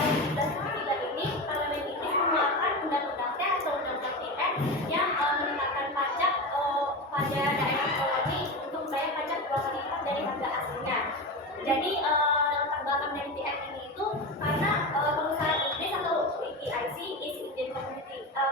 tahun 1773 ini, Parlemen Inggris mengeluarkan undang-undang TEN atau undang-undang TN yang menetapkan pajak pada daerah koloni untuk membayar pajak 2 kali lipat dari harga aslinya. Jadi latar belakang dari TN ini itu karena perusahaan Inggris atau EIC, East Indian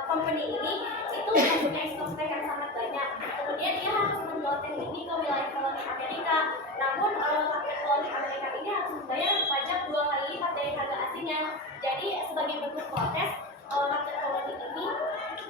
Company ini itu mempunyai stok teh yang sangat banyak. Kemudian dia harus menjual teh ini ke wilayah koloni Amerika. Namun rakyat koloni Amerika ini harus membayar pajak 2 kali lipat dari harga aslinya. Jadi sebagai bentuk protes, rakyat koloni ini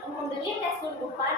membeli teh gundukan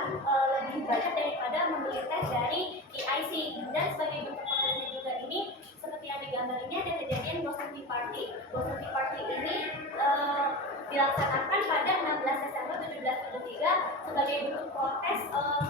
lebih banyak daripada membeli teh dari EIC. Dan sebagai bentuk protesnya juga ini, seperti yang digambar ini ada kejadian Boston Tea Party. Boston Tea Party ini dilaksanakan pada 16 Desember 1773 sebagai bentuk protes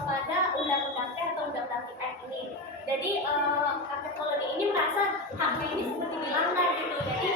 pada undang-undang teh atau undang-undang TN ini. Jadi rakyat koloni ini merasa haknya ini seperti dilanggar gitu. Jadi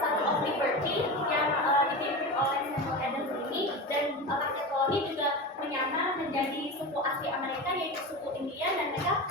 Statue of Liberty yang dipimpin oleh Samuel Adams ini dan rakyat koloni juga menyamar menjadi suku asli Amerika yaitu suku Indian, dan mereka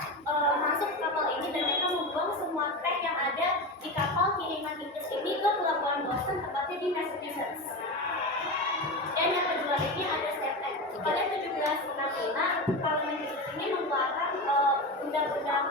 masuk kapal ini dan mereka membuang semua teh yang ada di kapal kiriman Inggris ini ke pelabuhan Boston, tepatnya di Massachusetts. Dan yang kedua ini ada Stamp Act. Pada 1765 Parlemen Inggris ini mengeluarkan undang-undang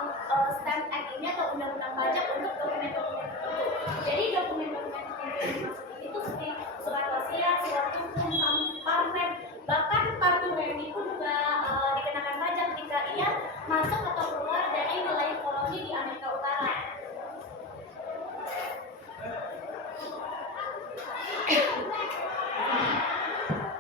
Stamp Act ini atau undang-undang pajak untuk dokumen-dokumen tertentu. Jadi dokumen-dokumen tertentu yang dimaksud itu seperti surat wasiat, surat hukum, pamflet, bahkan kartu WNI pun juga dikenakan pajak jika ia masuk atau keluar dari wilayah koloni di Amerika Utara.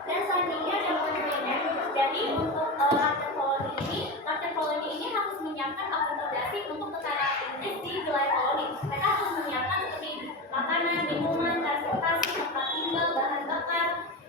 Dan selanjutnya ada konsumen. Jadi untuk rakyat koloni ini harus menyiapkan akomodasi untuk tentara Inggris di wilayah koloni. Mereka harus menyiapkan seperti makanan, minuman, transportasi, tempat tinggal, bahan bakar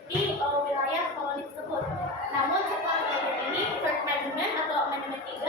di wilayah koloni tersebut. Namun setelah kejadian ini, First Amendment atau Amendment 3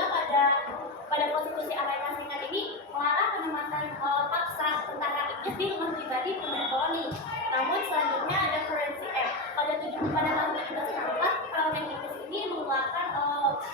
pada konstitusi Amerika Serikat ini melarang penempatan paksa tentara Inggris di rumah pribadi pemilik koloni. Namun selanjutnya ada Currency Act. Pada tahun 1764, Parlemen Inggris ini mengeluarkan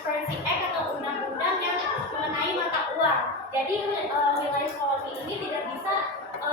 Currency Act atau undang-undang yang mengenai mata uang. Jadi wilayah koloni ini tidak bisa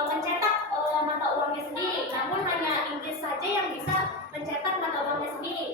mencetak mata uangnya sendiri, namun hanya Inggris saja yang bisa mencetak mata uangnya sendiri.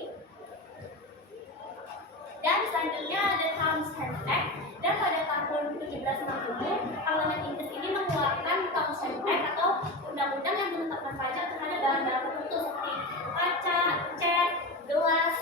Dan selanjutnya ada Townshend Act. Dan pada tahun 1760, Parlemen Inggris ini mengeluarkan Townshend Act atau undang-undang yang menetapkan pajak terhadap bahan-bahan tertentu seperti kaca, cat, gelas,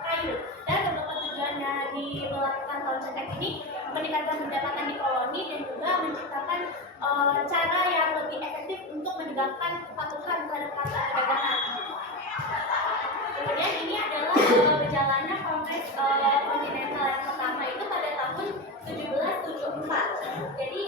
kayu. Dan beberapa tujuan dari melakukan Townshend Act ini meningkatkan pendapatan di koloni dan juga menciptakan cara yang lebih efektif untuk menegakkan kepatuhan terhadap pasar perdagangan. Kemudian ini adalah berjalannya Kongres Kontinental yang pertama itu pada tahun 1774. Jadi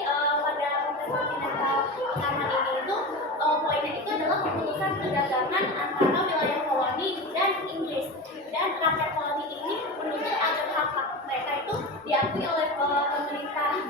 pada Kongres Kontinental pertama ini itu poinnya itu adalah keputusan perdagangan antara wilayah koloni dan Inggris. Dan rakyat koloni ini menuntut agar hak-hak mereka itu diakui oleh pemerintah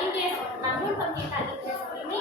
Inggris. Namun pemerintah Inggris ini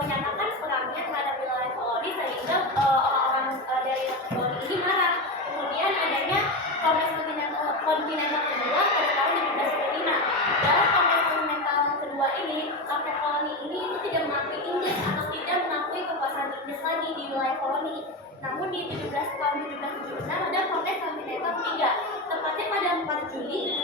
menyatakan perangnya terhadap wilayah koloni sehingga orang-orang dari rakyat koloni ini marah. Kemudian adanya Kongres Kontinental kedua pada tahun 1775. Dalam Kongres Kontinental kedua ini, rakyat koloni ini itu tidak mengakui Inggris atau tidak mengakui kekuasaan Inggris lagi di wilayah koloni. Namun di tahun 1776 ada Kongres Kontinental ketiga. Tepatnya pada 4 Juli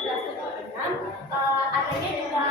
1776 adanya juga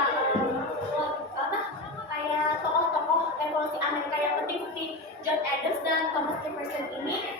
kayak tokoh-tokoh revolusi Amerika yang penting seperti John Adams dan Thomas Jefferson ini.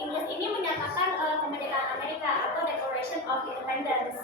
Inggris ini menyatakan kemerdekaan Amerika atau Declaration of Independence.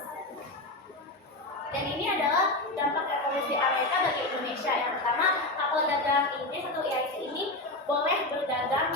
Dan ini adalah dampak revolusi Amerika bagi Indonesia. Yang pertama, kapal dagang Inggris atau EIC ini boleh berdagang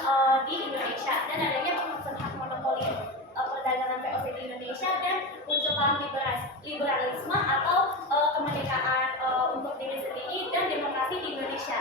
di Indonesia dan adanya hak monopoli perdagangan VOC di Indonesia dan muncul paham liberalisme atau kemerdekaan untuk diri sendiri dan demokrasi di Indonesia.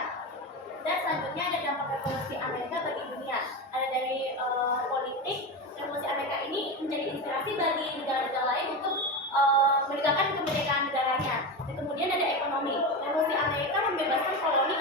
Dan selanjutnya ada dampak revolusi Amerika bagi dunia. Ada dari politik, revolusi Amerika ini menjadi inspirasi bagi negara-negara lain untuk menegakkan kemerdekaan negaranya. Dan kemudian ada ekonomi. Revolusi Amerika membebaskan koloni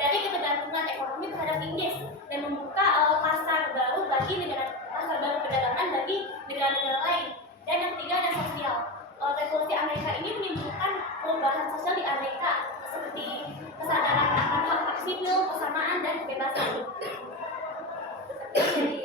dari ketergantungan ekonomi terhadap Inggris dan membuka pasar baru perdagangan bagi negara-negara lain. Dan yang ketiga ada sosial. Revolusi Amerika ini menimbulkan perubahan sosial di Amerika seperti kesadaran akan hak sipil, kesamaan, dan kebebasan. Terus dari